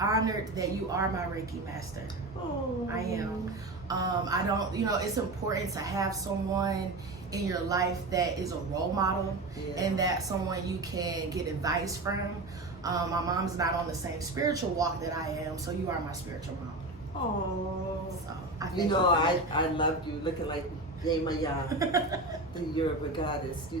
honored that you are my Reiki master. Oh. I am. I don't, it's important to have someone in your life that is a role model, and that someone you can get advice from. My mom's not on the same spiritual walk that I am, so you are my spiritual mom. Oh. So I loved you looking like Jamela, the Yoruba goddess. You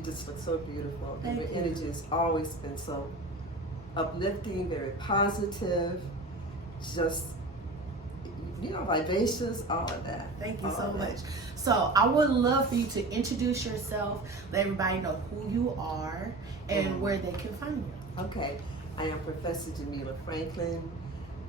just look so beautiful. And your energy has always been so uplifting, very positive, just vivacious, all of that. Thank you so much. So I would love for you to introduce yourself, let everybody know who you are and where they can find you. Okay, I am Professor Jamela Franklin.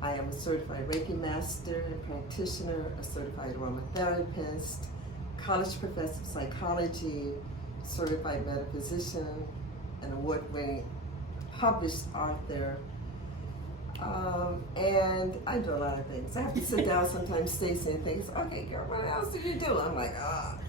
I am a certified Reiki Master and Practitioner, a certified aromatherapist, college professor of psychology, certified metaphysician, an award-winning published author. And I do a lot of things. I have to sit down sometimes, Stacey, and think, okay, girl, what else do you do? I'm like,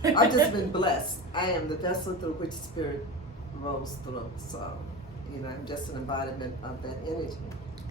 I've just been blessed. I am the vessel through which spirit rolls through. So, I'm just an embodiment of that energy.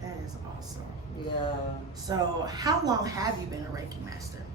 That is awesome. Yeah. So, how long have you been a Reiki Master?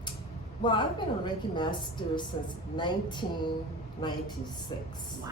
Well, I've been a Reiki Master since 1996. Wow.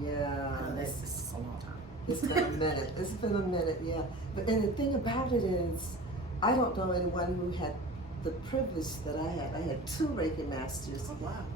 Yeah. Oh, this is a long time. It's been a minute. It's been a minute, yeah. But and the thing about it is, I don't know anyone who had the privilege that I had. I had two Reiki Masters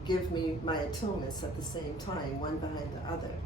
give me my attunements at the same time, one behind the other.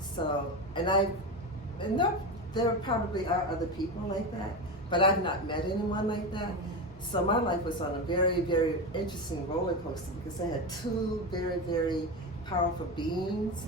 So, and there probably are other people like that, but I've not met anyone like that. So my life was on a very, very interesting roller coaster because I had two very, very powerful beings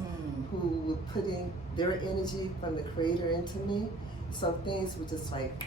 who were putting their energy from the Creator into me. So things were just like,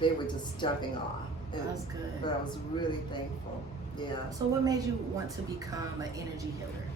they were just jumping off. And that's good. But I was really thankful. Yeah. So what made you want to become an energy healer?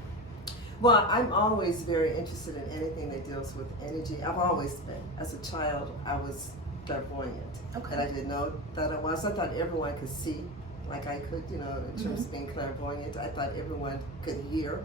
Well, I'm always very interested in anything that deals with energy. I've always been. As a child, I was clairvoyant. Okay. And I didn't know that I was. I thought everyone could see, like I could, in terms of being clairvoyant. I thought everyone could hear.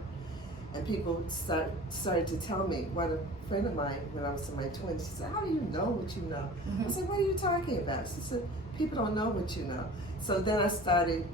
And people started to tell me. One friend of mine, when I was in my 20s, she said, how do you know what you know? I said, what are you talking about? She said, people don't know what you know. So then I started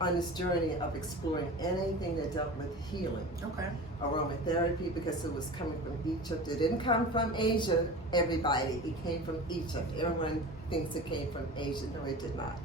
on this journey of exploring anything that dealt with healing. Okay. Aromatherapy, because it was coming from Egypt. It didn't come from Asia, everybody. It came from Egypt. Everyone thinks it came from Asia. No, it did not.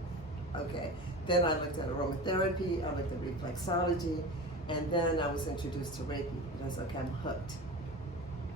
Okay. Then I looked at aromatherapy, I looked at reflexology, and then I was introduced to Reiki. And I was like, I'm hooked.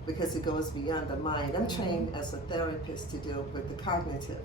Because it goes beyond the mind. I'm trained as a therapist to deal with the cognitive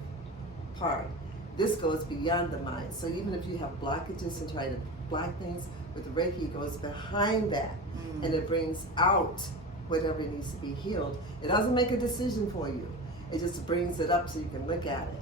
part. This goes beyond the mind. So even if you have blockages and try to block things, with Reiki it goes behind that. And it brings out whatever needs to be healed. It doesn't make a decision for you. It just brings it up so you can look at it.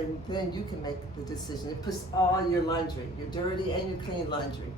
And then you can make the decision. It puts all your laundry, your dirty and your clean laundry,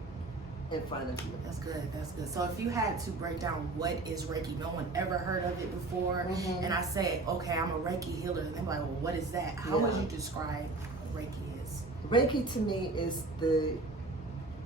in front of you. That's good. That's good. So if you had to break down what is Reiki, no one ever heard of it before, and I said, okay, I'm a Reiki healer, and they're like, well, what is that? How would you describe what Reiki is? Reiki to me is the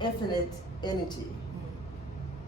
infinite energy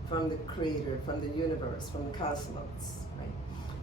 from the Creator, from the universe, from the cosmos, right?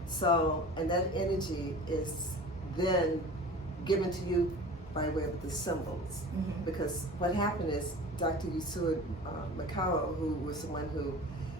So, and that energy is then given to you by way of the symbols. Because what happened is Dr. Yusua Makawa, who was the one who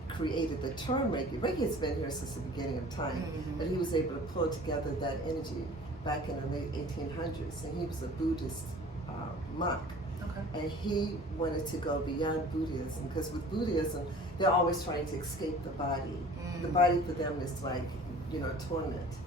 created the term Reiki. Reiki has been here since the beginning of time, but he was able to pull together that energy back in the late 1800s, and he was a Buddhist monk. And he wanted to go beyond Buddhism, because with Buddhism, they're always trying to escape the body. The body for them is like, torment.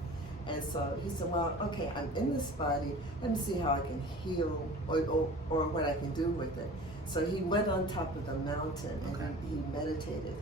And so he said, well, okay, I'm in this body, let me see how I can heal or what I can do with it. So he went on top of the mountain and he meditated.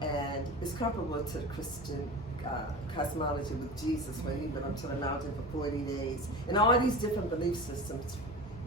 And it's comparable to the Christian cosmology with Jesus, where he went up to the mountain for 40 days. And all these different belief systems,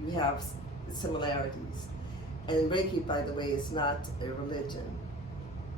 you have similarities. And Reiki, by the way, is not a religion.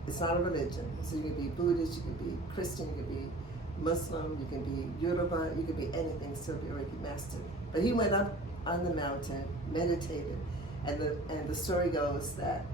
It's not a religion. So you can be Buddhist, you can be Christian, you can be Muslim, you can be Yoruba, you can be anything, still be a Reiki master. But he went up on the mountain, meditated, and the story goes that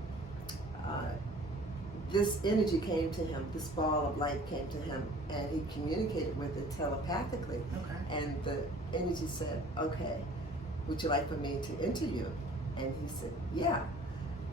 this energy came to him, this ball of light came to him, and he communicated with it telepathically. Okay. And the energy said, okay, would you like for me to enter you? And he said, yeah.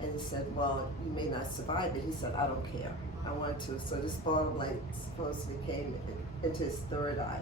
And he said, well, you may not survive it. He said, I don't care. I want to. So this ball of light supposedly came into his third eye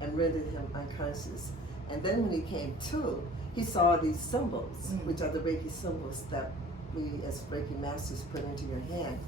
and rendered him unconscious. And then when he came to, he saw these symbols, which are the Reiki symbols that we as Reiki Masters put into your hand.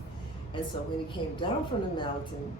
And so when he came down from the mountain,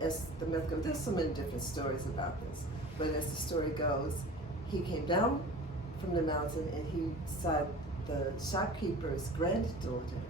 as the myth goes, there's so many different stories about this, but as the story goes, he came down from the mountain and he saw the shopkeeper's granddaughter,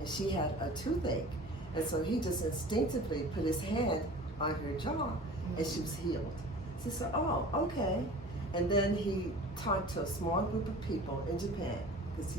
and she had a toothache. And so he just instinctively put his hand on her jaw, and she was healed. So he said, oh, okay. And then he talked to a small group of people in Japan, because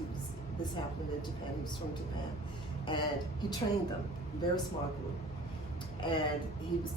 this happened in Japan, he was from Japan. And he trained them, very small group. And he was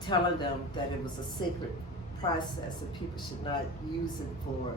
telling them that it was a sacred process and people should not use it for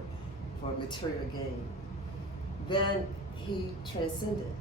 material gain. Then he transcended.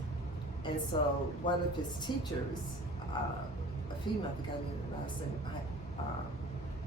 And so one of his teachers, a female, I forgot her last name,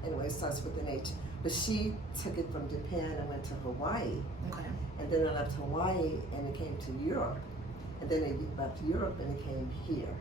anyway, it starts with an H, but she took it from Japan and went to Hawaii. Okay. And then it left Hawaii and it came to Europe. And then it left Europe and it came here.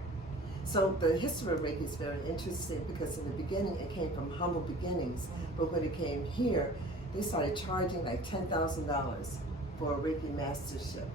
So the history of Reiki is very interesting because in the beginning it came from humble beginnings, but when it came here, they started charging like $10,000 for a Reiki mastership.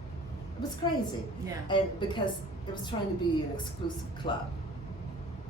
It was crazy. Yeah. And because it was trying to be an exclusive club.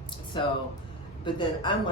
So, but then I'm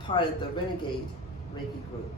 part of the Renegade Reiki group.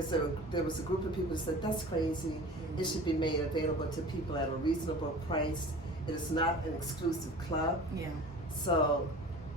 So there was a group of people that said, that's crazy. It should be made available to people at a reasonable price. It is not an exclusive club. Yeah. So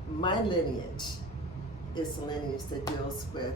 my lineage is a lineage that deals with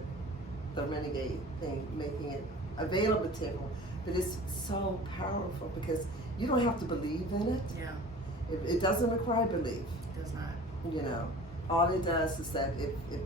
the Renegade thing, making it available to everyone. But it's so powerful because you don't have to believe in it. Yeah. It doesn't require belief. It does not. You know, all it does is that if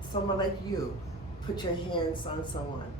someone like you put your hands on someone,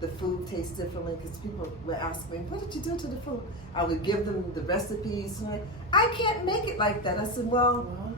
the food tastes differently, because people would ask me, what did you do to the food? I would give them the recipes, and I can't make it like that. I said, well,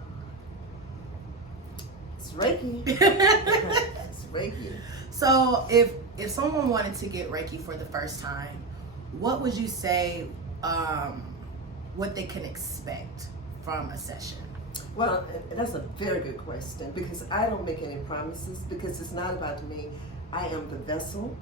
it's Reiki. It's Reiki. So if someone wanted to get Reiki for the first time, what would you say what they can expect from a session? Well, that's a very good question, because I don't make any promises, because it's not about me. I am the vessel,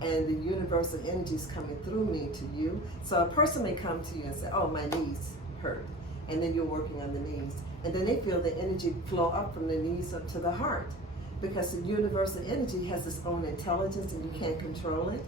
and the universal energy is coming through me to you. So a person may come to you and say, oh, my knees hurt, and then you're working on the knees, and then they feel the energy flow up from the knees up to the heart, because the universal energy has its own intelligence and you can't control it.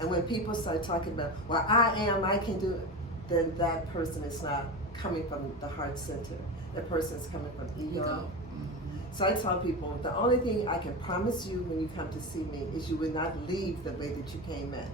And when people start talking about, well, I can do it, then that person is not coming from the heart center. That person is coming from ego. So I tell people, the only thing I can promise you when you come to see me is you will not leave the way that you came in.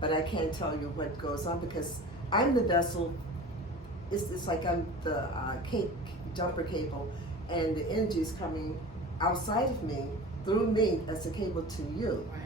But I can't tell you what goes on, because I'm the vessel. It's like I'm the jumper cable, and the energy is coming outside of me, through me, as a cable to you. Right.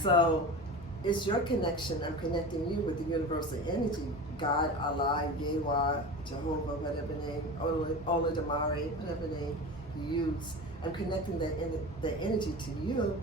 So it's your connection. I'm connecting you with the universal energy. God, Allah, Yehweh, Jehovah, whatever name, Ola Damari, whatever name you use. I'm connecting the energy to you,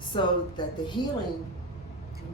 so that the healing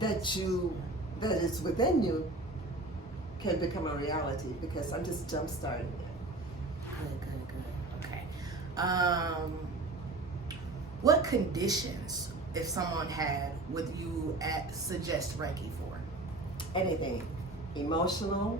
that is within you can become a reality, because I'm just jump-starting it. Good. Okay. What conditions, if someone had, would you suggest Reiki for? Anything. Emotional,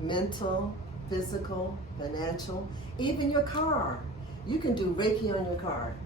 mental, physical, financial, even your car. You can do Reiki on your car,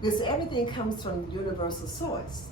because everything comes from universal source.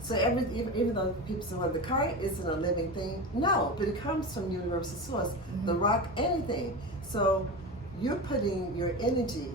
So even though people say, well, the car isn't a living thing, no, but it comes from universal source, the rock, anything. So you're putting your energy,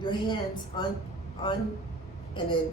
your hands on an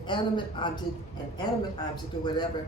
inanimate object or whatever,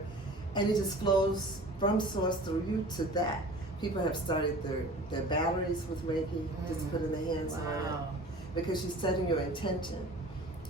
and it just flows from source through you to that. People have started their batteries with Reiki, just putting their hands on it, because you're setting your intention,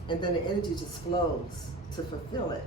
and then the energy just flows to fulfill it.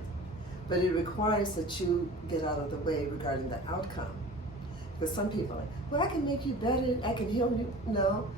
But it requires that you get out of the way regarding the outcome, Because some people are like, well, I can make you better, I can heal you. No.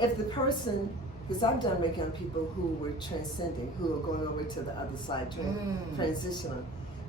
If the person, because I've done Reiki on people who were transcending, who are going over to the other side, transitioning.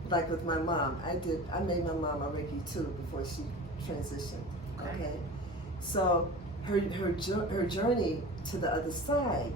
Like with my mom, I made my mom a Reiki too before she transitioned. Okay. So her journey to the other side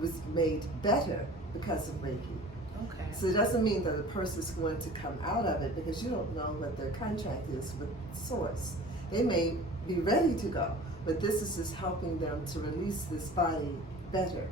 was made better because of Reiki. Okay. So it doesn't mean that a person's going to come out of it, because you don't know what their contract is with Source. They may be ready to go, but this is just helping them to release this body better.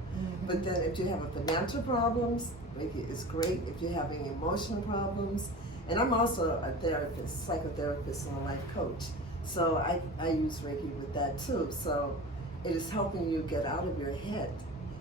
But then if you have financial problems, Reiki is great. If you're having emotional problems, and I'm also a therapist, psychotherapist, and a life coach. So I use Reiki with that too. So it is helping you get out of your head,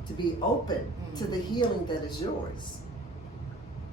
to be open to the healing that is yours.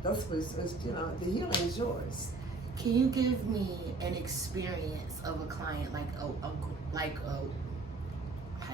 That's what it's, the healing is yours. Can you give me an experience of a client, like how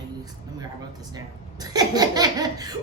you? I wrote this down.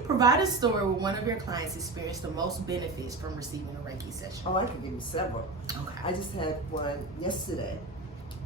Provide a story where one of your clients experienced the most benefits from receiving a Reiki session. Oh, I can give you several. Okay. I just had one yesterday.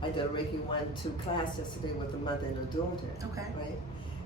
I did a Reiki 1-2 class yesterday with a mother and a daughter. Okay. Right?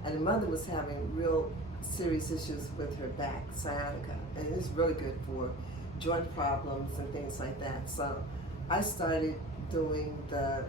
And the mother was having real serious issues with her back, sciatica. And it's really good for joint problems and things like that. So I started doing the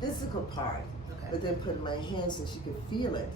physical part, but then putting my hands and she could feel it.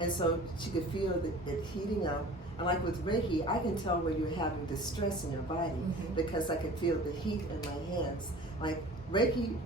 And so she could feel it heating up. And like with Reiki, I can tell when you're having distress in your body because I can feel the heat in my hands. Like Reiki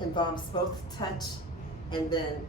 involves both touch and then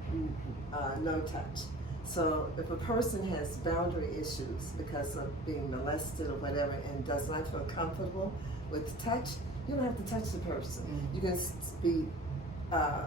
no touch. So if a person has boundary issues because of being molested or whatever and does not feel comfortable with touch, you don't have to touch the person. You can be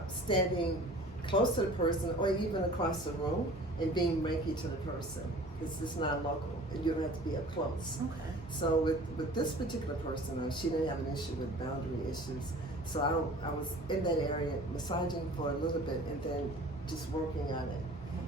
standing close to the person or even across the room and being Reiki to the person. It's not local and you don't have to be up close. Okay. So with this particular person, she didn't have an issue with boundary issues. So I was in that area massaging for a little bit and then just working on it.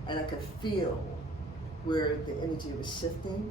And I could feel where the energy was shifting.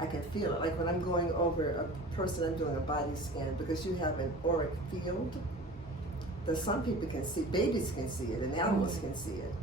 I can feel it. Like when I'm going over a person, I'm doing a body scan because you have an auric field that some people can see. Babies can see it and animals can see it.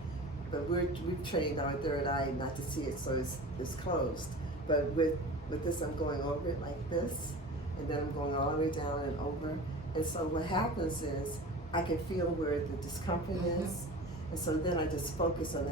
But we've trained our third eye not to see it, so it's closed. But with this, I'm going over it like this, and then I'm going all the way down and over. And so what happens is I can feel where the discomfort is. And so then I just focus on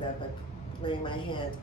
that by laying my hand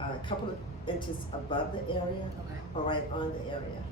a couple of inches above the area or right on the area.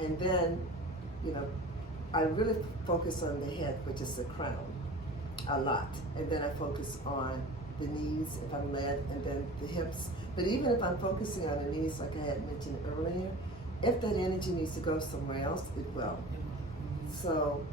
And then, I really focus on the head, which is the crown, a lot. And then I focus on the knees if I'm led, and then the hips. But even if I'm focusing on the knees, like I had mentioned earlier, if that energy needs to go somewhere else, it will. So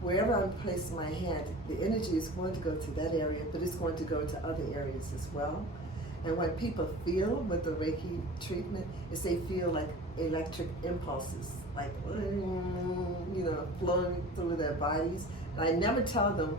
wherever I'm placing my hand, the energy is going to go to that area, but it's going to go to other areas as well. And what people feel with the Reiki treatment is they feel like electric impulses, like, flowing through their bodies. And I never tell them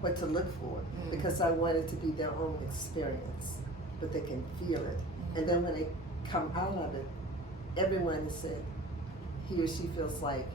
what to look for because I want it to be their own experience, but they can feel it. And then when they come out of it, everyone has said he or she feels like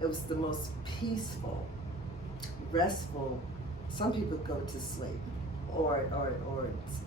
it was the most peaceful, restful. Some people go to sleep or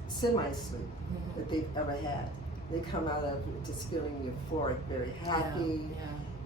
semi-sleep that they've ever had. They come out of it just feeling euphoric, very happy,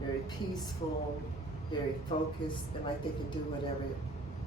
very peaceful, very focused, and like they can do whatever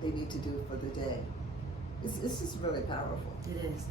they need to do for the day. It's just really powerful. It is.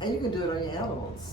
And you can do it on your animals.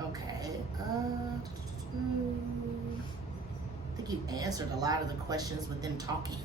Okay. I think you answered a lot of the questions within talking.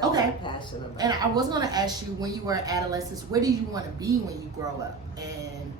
Okay. Passionate about. And I was going to ask you, when you were adolescent, where did you want to be when you grow up? And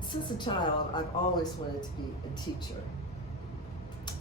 since a child, I've always wanted to be a teacher.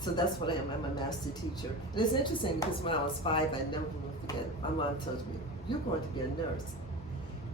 So that's what I am. I'm a master teacher. And it's interesting because when I was 5, I never will forget. My mom told me, "You're going to be a nurse."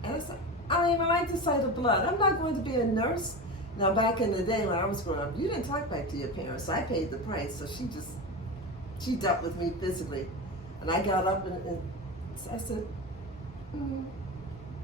And I said, "I don't even like the sight of blood. I'm not going to be a nurse." Now, back in the day when I was growing up, you didn't talk back to your parents. So I paid the price. So she dealt with me physically. And I got up and I said,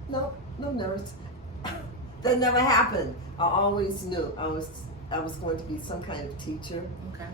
no nurse. That never happened. I always knew I was I was going to be some kind of teacher. Okay.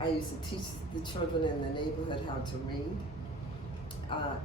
I used to teach the children in the neighborhood how to read.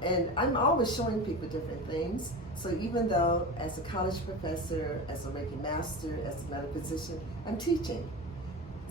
And I'm always showing people different things. So even though as a college professor, as a Reiki Master, as a metaphysician, I'm teaching.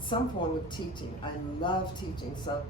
Some form of teaching. I love teaching. So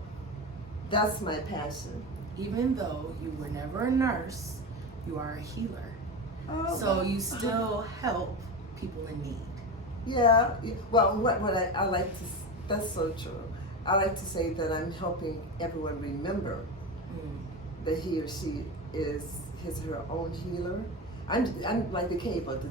that's my passion. Even though you were never a nurse, you are a healer. Oh, so you still help people in need. Yeah. Well, what I like to, that's so true. I like to say that I'm helping everyone remember that he or she is his or her own healer. I'm like the cable, the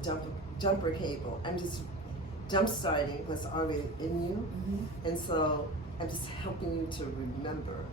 jumper cable. I'm just jump starting what's already in you. And so I'm just helping you to remember,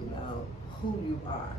you know, who you are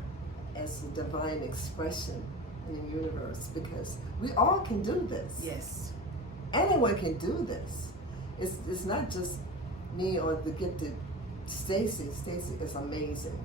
as a divine expression in the universe, because we all can do this. Yes. Anyone can do this. It's not just me or the gifted Stacy. Stacy is amazing.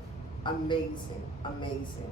Amazing, amazing.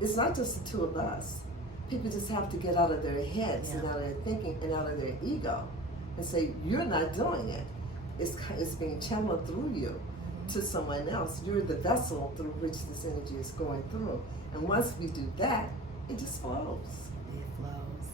It's not just the two of us. People just have to get out of their heads and out of their thinking and out of their ego and say, you're not doing it. It's being channeled through you to someone else. You're the vessel through which this energy is going through. And once we do that, it just flows. It flows.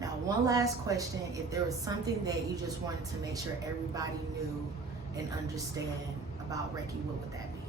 Now, one last question. If there was something that you just wanted to make sure everybody knew and understand about Reiki, what would that be?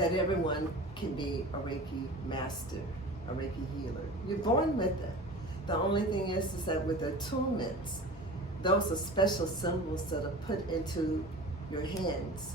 That everyone can be a Reiki master, a Reiki healer. You're born with it. The only thing is that with attunements, those are special symbols that are put into your hands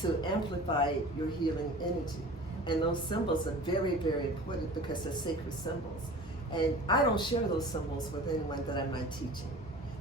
to amplify your healing energy. And those symbols are very, very important because they're sacred symbols. And I don't share those symbols with anyone that I'm not teaching.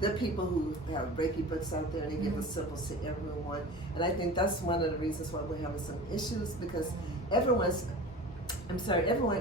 There are people who have Reiki books out there and they give the symbols to everyone. And I think that's one of the reasons why we're having some issues, because everyone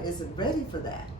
isn't ready for that.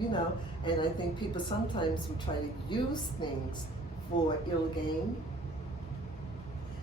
You know, and I think people sometimes will try to use things for ill gain.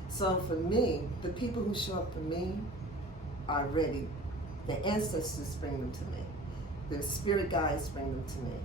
So for me, the people who show up for me are ready. The ancestors bring them to me. The spirit guides bring them to me.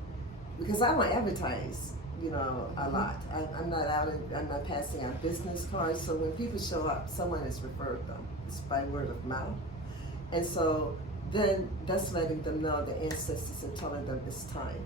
Because I don't advertise, you know, a lot. I'm not passing out business cards. So when people show up, someone has referred them. It's by word of mouth. And so then that's letting them know the ancestors are telling them it's time.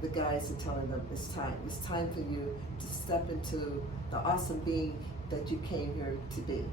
The guides are telling them it's time. It's time for you to step into the awesome being that you came here to be.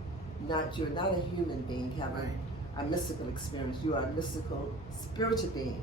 You're not a human being having a mystical experience. You are a mystical, spiritual being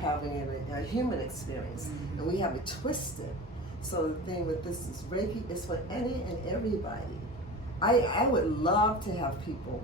having a human experience. And we have it twisted. So the thing with this is Reiki is for any and everybody. I would love to have people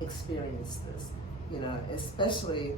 experience this, you know, especially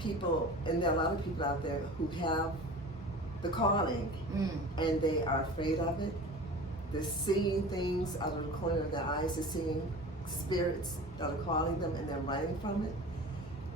people, and there are a lot of people out there who have the calling and they are afraid of it. They're seeing things out of the corner of their eyes. They're seeing spirits that are calling them and they're running from it.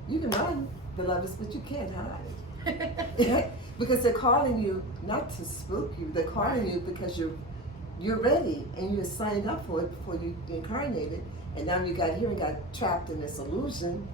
You can run, beloveds, but you can't hide. Because they're calling you not to spook you. They're calling you because you're ready and you're signed up for it before you incarnated. And now you got here and got trapped in this illusion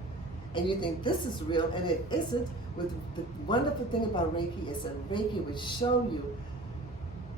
and you think this is real and it isn't. With the wonderful thing about Reiki is that Reiki would show you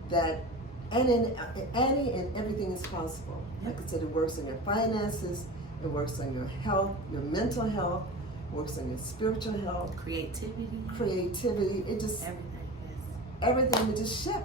that any and everything is possible. Like I said, it works on your finances, it works on your health, your mental health, works on your spiritual health. Creativity. It just, everything would just shift.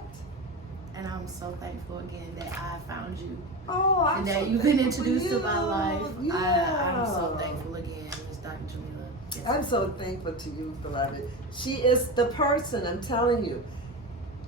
And I'm so thankful again that I found you. Oh, I'm and that so you've been introduced to my life. Yeah. I'm so thankful again, Ms. Dr. Jamela. Yes. I'm so thankful to you, beloved. She is the person, I'm telling you.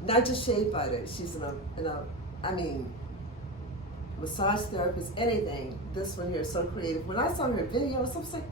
Not just shea butter. She's massage therapist, anything. This one here is so creative. When I saw her videos, I was like,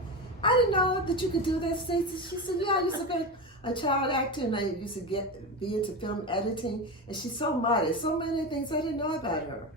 I didn't know that you could do that, Stacey. She said, yeah, I used to be a child actor and I used to be into film editing. And she's so modest. So many things I didn't know about her.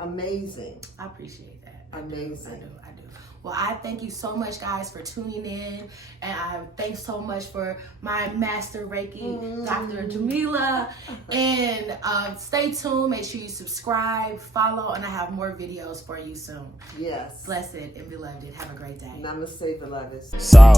Amazing. I appreciate that. Amazing. I do. Well, I thank you so much, guys, for tuning in. And I thank so much for my Master Reiki, Dr. Jamela. And stay tuned. Make sure you subscribe, follow, and I have more videos for you soon. Yes. Blessed and beloved. Have a great day. Namaste, beloveds. Saw,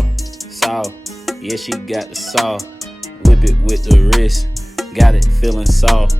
yeah, she got the saw. Whip it with the wrist, got it feeling soft.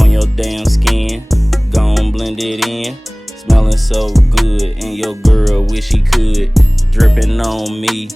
on your damn skin. Gon' blend it in. Smelling so good, and your girl wish she could. Dripping on me,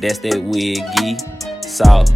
that's that wiggy. Salt,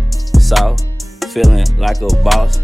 feeling like a boss.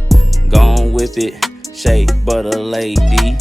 Gon' whip it, shake butter lady.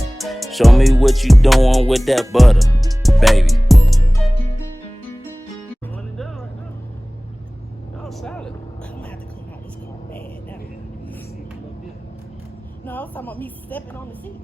Show me what you doing with that butter, baby. Solid. I'm gonna have to clean out this car bad now. No, I was talking about me stepping on the seat.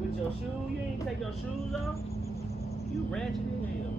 With your shoes, you ain't take your shoes off? You ratchet as hell.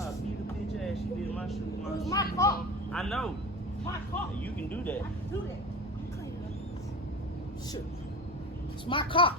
I'll beat the bitch ass you did my shoes. It's my car. I know. My car. You can do that. I can do that. You clean it up. Shoot. It's my car.